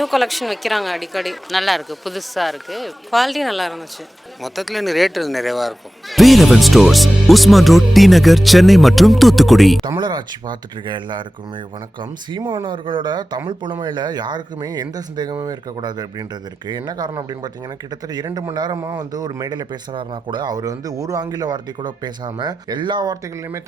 New collection வைக்கிறாங்க அடிக்கடி. நல்லா இருக்கு, புதுசா இருக்கு, குவாலிட்டி நல்லா இருந்துச்சு. மொத்தத்தில் இன்னும் ரேட்டு நிறையவா இருக்கும். Velavan stores, Usman road, T Nagar, Chennai மற்றும் தூத்துக்குடி. தமிழராட்சி பார்த்துட்டு இருக்க எல்லாருக்குமே வணக்கம். சீமானவர்களோட தமிழ் புலமையில யாருக்குமே எந்த சந்தேகமுமே இருக்கக்கூடாது அப்படின்றது இருக்கு. என்ன காரணம் அப்படின்னு பார்த்தீங்கன்னா, கிட்டத்தட்ட 2 மணி நேரமா ஒரு மேடையில் பேசுறாருனா கூட அவர் ஒரு ஆங்கில வார்த்தை கூட பேசாம எல்லா வார்த்தைகளிலுமே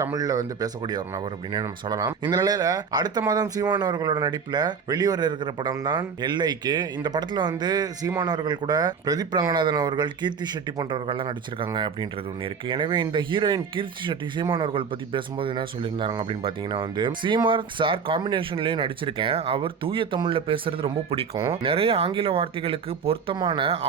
தமிழ்ல பேசக்கூடிய ஒரு நபர் அப்படின்னு நம்ம சொல்லலாம். இந்த நிலையில அடுத்த மாதம் சீமானவர்களோட நடிப்புல வெளிவர இருக்கிற படம் தான் எல்ஐகே. இந்த படத்துல சீமானவர்கள் கூட பிரதீப் ரங்கநாதன் அவர்கள், கீர்த்தி ஷெட்டி போன்றவர்கள்லாம் நடிச்சிருக்காங்க அப்படின்றது ஒன்று இருக்கு. எனவே இந்த ஹீரோயின் கீர்த்தி ஷெட்டி சீமானவர்கள் பத்தி பேசும்போது என்ன சொல்லியிருந்தாங்க அப்படின்னு பார்த்தீங்கன்னா, சீமார் சார் காம்பினேஷன்லயும் நடிச்சிருக்கேன். அவர் தூய தமிழ்ல பேசுறது ரொம்ப பிடிக்கும். நிறைய ஆங்கில வார்த்தைகளுக்கு பொருத்தமான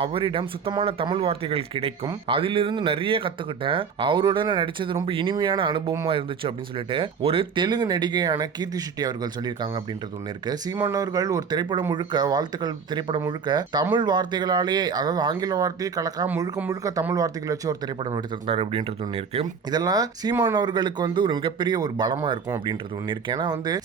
அவரிடம் சுத்தமான தமிழ் வார்த்தைகள் கிடைக்கும். அதிலிருந்து நிறைய கத்துக்கிட்டேன். அவருடன் நடிச்சது ரொம்ப இனிமையான அனுபவமா இருந்துச்சு அப்படின்னு சொல்லிட்டு ஒரு தெலுங்கு நடிகையான கீர்த்தி ஷெட்டி அவர்கள் சொல்லியிருக்காங்க அப்படின்றது ஒன்று இருக்கு. சீமானவர்கள் ஒரு திரைப்படம் முழுக்க, வாழ்த்துக்கள் திரைப்படம் முழுக்க தமிழ் வார்த்தைகளாலேயே, அதாவது ஆங்கில வார்த்தையை கலக்காம முழுக்க முழுக்க தமிழ் வார்த்தைகள் வச்சு ஒரு திரைப்படம் எடுத்திருந்தார் அப்படின்றது ஒன்று இருக்கு. இதெல்லாம் சீமான் அவர்களுக்கு ஒரு மிகப்பெரிய ஒரு பலமா இருக்கும் அப்படின்றது ஒன்று இருக்கு. ஏன்னா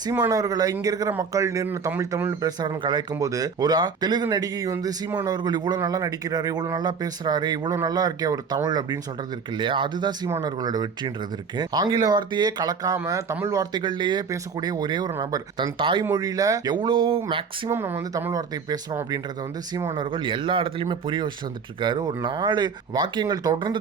சீமான் அவர்களை இங்க இருக்கிற மக்கள் தமிழ் பேசுறாருன்னு கலைக்கும் போது ஒரு தெலுங்கு நடிகை சீமான் அவர்கள் இவ்வளவு நல்லா நடிக்கிறாரு, இவ்வளவு நல்லா பேசுறாரு, இவ்வளவு நல்லா இருக்கே ஒரு தமிழ் அப்படின்னு சொல்றது இருக்கு இல்லையா, அதுதான் சீமான் அவர்களோட வெற்றின்றது இருக்கு. ஆங்கில வார்த்தையே கலக்காம தமிழ் வார்த்தைகள்லயே பேசக்கூடிய ஒரே ஒரு நபர். தன் தாய்மொழியில எவ்வளவு மேக்சிமம் நம்ம தமிழ் வார்த்தை பேசுறோம் அப்படின்றத சீமான் அவர்கள் எல்லா இடத்துலயுமே புரிய வச்சுட்டு வந்துட்டு இருக்காரு. ஒரு 4 வாக்கியங்கள் தொடர்ந்து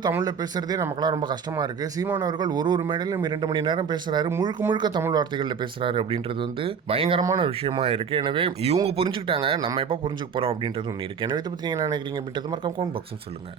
தமிழ்ல பேசுறதே நமக்கெல்லாம் ரொம்ப கஷ்டமா இருக்கு. சீமான் அவர்கள் ஒரு மேடையிலும் 2 மணி நேரம் பேசுறாரு, முழுக்க முழுக்க தமிழ் வார்த்தைகள்ல பேசுறாரு அப்படின்றது பயங்கரமான விஷயமா இருக்கு. எனவே இவங்க புரிஞ்சுக்கிட்டாங்க, நம்ம எப்ப புரிஞ்சுக்க போறோம் அப்படின்றது ஒன்று இருக்கு. எனவே இதை பத்தி நீங்க என்ன நினைக்கிறீங்க அப்படின்றது மறக்காம கமெண்ட் பாக்ஸ்ல சொல்லுங்க.